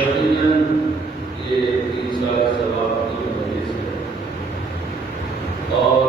یقیناً یہ تیسرا ثواب کی مجلس ہے اور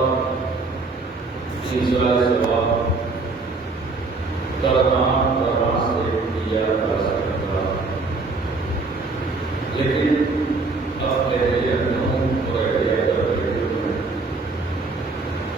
تیسرا ثواب تمام طرح سے کیا جا سکتا ہے، لیکن اب اہلیتوں اور اہلیت بیٹیوں میں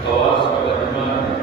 خواص کا رہنا ہے۔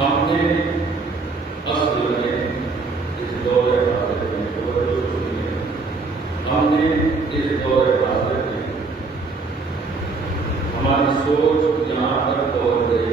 ہم نے اصل میں اس دور حاضر میں ہم نے اس دور حاضر میں ہماری سوچ یہاں تک پہنچ گئی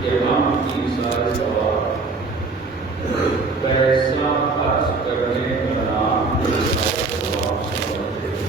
کہ ہم تیسرا ثواب پیسہ خرچ کرنے کا نام ثواب سمجھتے ہیں۔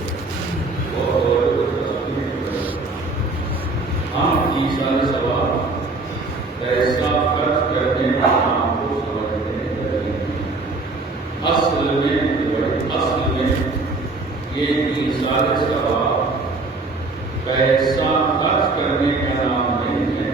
ہم تیسرا ثواب پیسہ خرچ کرنے کا نام کو سمجھنے لگے۔ اصل میں یہ تیسرا ثواب پیسہ خرچ کرنے کا نام نہیں ہے،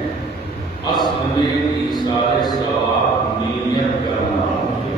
اصل میں تیسرا ثواب نیت کا نام ہے۔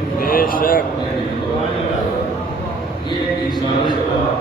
یہ تیسرا ثواب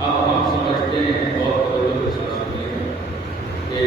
اب ہم سمجھتے ہیں بہت لوگ سمجھتے ہیں کہ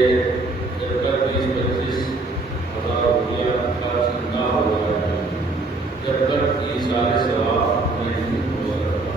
جب تک 20-25 ہزار روپیہ خرچ نہ ہو جائے جب تک تیسرا ثواب نہیں ہو سکتا۔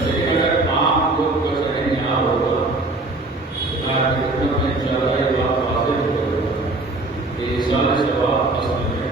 لیکن اگر عام لوگ کا ذہن یہاں ہوگا میں انشاءاللہ یہ بات واضح ہو جائے گا کہ تیسرا ثواب اصل میں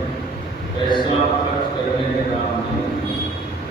پیسہ خرچ کرنے کا نام نہیں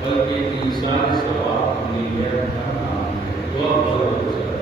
بلکہ تیسرا ثواب نیت کا نام ہے۔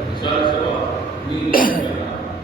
تیسرا ثواب نیت کا نام ہے۔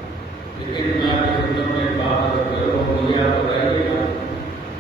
لیکن میں آپ کے خدمت میں ایک بات اگر کروں مجھے آپ بتائیے گا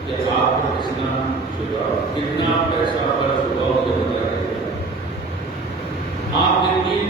کہ آپ کو کتنا پیسہ خرچ ہوا مجھے بتائیے گا۔ آپ دیکھیے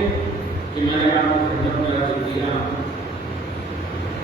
کہ میں نے آپ کی خدمت میں عرض کیا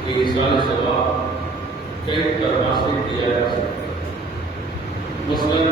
کہ تیسرا ثواب کئی طرح سے کیا جا سکتا ہے۔ مثلاً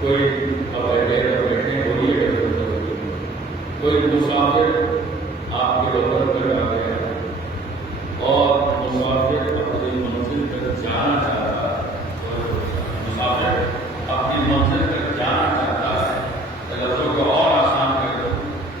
کوئی بیٹھے بولیے کوئی مسافر آپ کے وطن پر آ گیا اور مسافر اپنی منزل تک جانا چاہتا ہے، مسافر اپنی منزل تک جانا چاہتا ہے، لفظوں کو اور آسان کر دو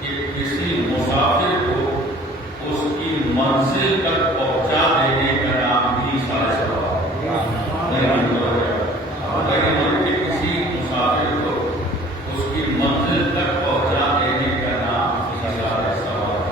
کہ کسی مسافر کو اس کی منزل تک پہنچا دینے کا نام بھی تیسرا ثواب نہیں کہ کسی مسافر کو اس کی منزل تک پہنچا دینے کا نام تیسرا ثواب ہے۔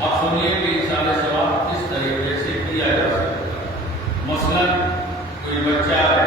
اب سنیے کہ تیسرا ثواب کس طریقے سے کیا جا سکتا ہے۔ مثلاً کوئی بچہ ہے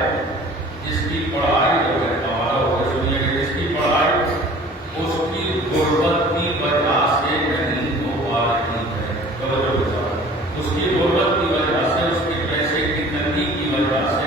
جس کی پڑھائی جو ہے ہمارا ہوگا، سنیے کہ جس کی پڑھائی اس کی غربت کی وجہ سے نہیں ہو پا رہی ہے، اس کی غربت کی وجہ سے، اس کے پیسے کی تنگی کی وجہ سے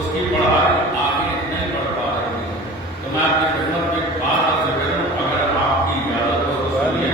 اس کی پڑھائی آگے نہیں بڑھ پا رہی ہے، تو میں آپ کی خدمت میں ایک بات عرض کروں، اگر آپ کی اجازت ہو تو سنیے۔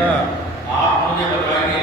آپ مجھے بتائیے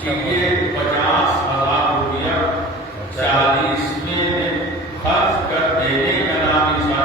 کہ یہ 50,000 روپیہ 40ویں میں خرچ کر دینے کا نام تیسرا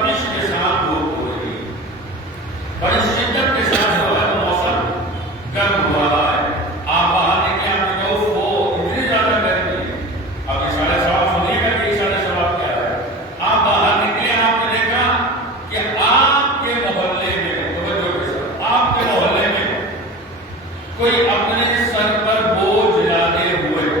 کوئی اپنے سر پر بوجھ لاتے ہوئے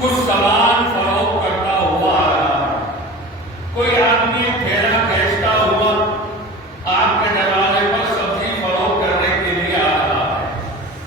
کچھ سامان فروخت کرتا ہوا آ رہا ہے، کوئی آدمی ٹھیلا کھینچتا ہوا آپ کے دروازے پر سبزی فروخت کرنے کے لیے آ رہا ہے،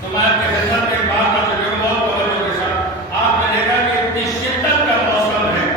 تو میں آپ کے خدمت میں بات کر چکے ہوں بہت توجہ کے ساتھ۔ آپ نے دیکھا کہ اتنی شدت کا موسم ہے،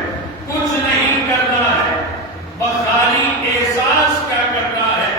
کچھ نہیں کرنا ہے، بس خالی احساس کیا کرنا ہے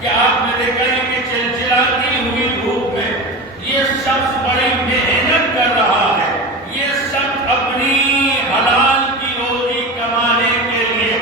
کہ آپ نے دیکھا کہ چلچلاتی ہوئی دھوپ میں یہ شخص بڑی محنت کر رہا ہے، یہ شخص اپنی حلال کی روزی کمانے کے لیے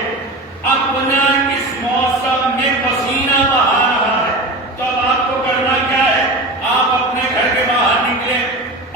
اپنا اس موسم میں پسینہ بہا رہا ہے۔ تو اب آپ کو کرنا کیا ہے؟ آپ اپنے گھر کے باہر نکلے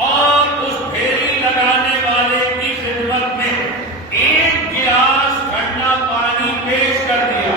اور اس پھیری لگانے والے کی خدمت میں ایک گلاس ٹھنڈا پانی پیش کر دیا۔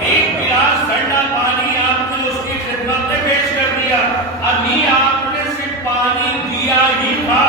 ایک گلاس ٹھنڈا پانی آپ نے اس کی خدمت میں پیش کر دیا۔ ابھی آپ نے صرف پانی دیا ہی تھا،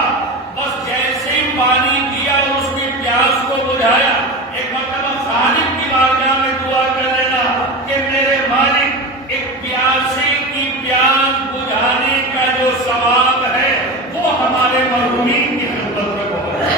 بس جیسے ہی پانی دیا اس کی پیاس کو بجھایا۔ ایک مرتبہ خالق کی بارگاہ میں دعا کر لینا کہ میرے مالک ایک پیاسے کی پیاس بجھانے کا جو ثواب ہے وہ ہمارے مرحومین کی خدمت میں پہنچے۔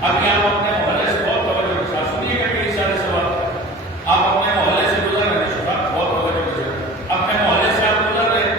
ابھی آپ اپنے محلے سے بہت توجہ کے ساتھ سنیے گا کہ یہ سارے سوال آپ اپنے محلے سے گزر رہے ہیں، بہت توجہ کے ساتھ اپنے محلے سے آپ گزر رہے ہیں،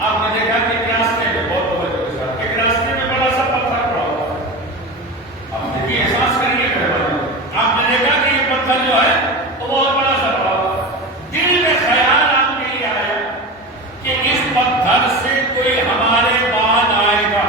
آپ نے دیکھا کہ ایک راستے میں بہت توجہ کے ساتھ ایک راستے میں بڑا سا پتھر پڑا ہوا ہے۔ آپ دیکھیے، احساس کریے میرے بھائی، آپ نے دیکھا کہ یہ پتھر جو ہے وہ بہت بڑا سا پڑا ہوا ہے۔ دل میں خیال آپ کے لیے آیا کہ اس پتھر سے کوئی ہمارے بعد آئے گا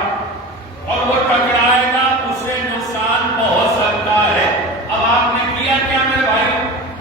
اور وہ ٹکرائے گا، اسے نقصان پہنچ سکتا ہے۔ اب آپ نے کیا کیا میرے بھائی؟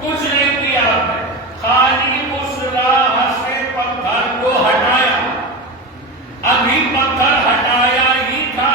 کچھ نہیں کیا، آپ نے خالی اس راہ سے پتھر کو ہٹایا۔ ابھی پتھر ہٹایا ہی تھا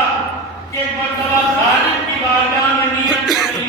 کہ مرتبہ خالق کی بارگاہ میں نیت کری،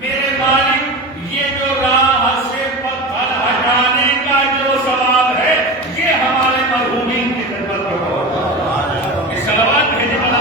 میرے مالک یہ جو راہ سے پتھر ہٹانے کا جو ثواب ہے یہ ہمارے مرحومین کی خدمت میں پہنچا۔ یہ صلوات بھیجنے والا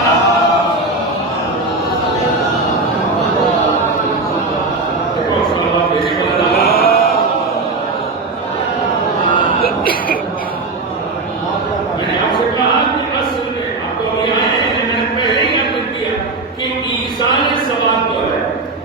میں نے آپ سے کہا کہ اصل میں آپ کو ابھی آئے ہیں، میں نے پہلے ہی عرض کیا کہ ایصال ثواب جو ہے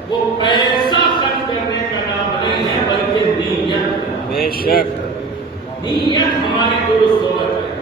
وہ پیسہ خرچ کرنے کا نام نہیں ہے بلکہ نیت۔ بے شک نیت ہماری درست ہونا چاہیے،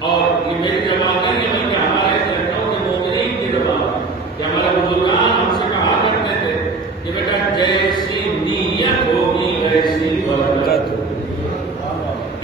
اور یہ میری زبان نہیں ہے بلکہ ہمارے لکھنؤ کے مومنین کی زبان کہ ہمارے بزرگان ہم سے کہا کرتے تھے کہ بیٹا جیسی نیت ہوگی ویسی برکت ہوگی۔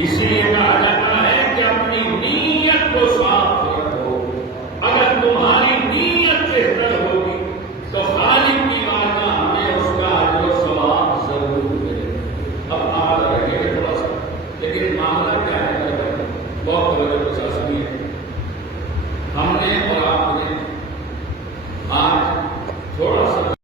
اسی لیے کہا جاتا ہے کہ اپنی نیت کو صاف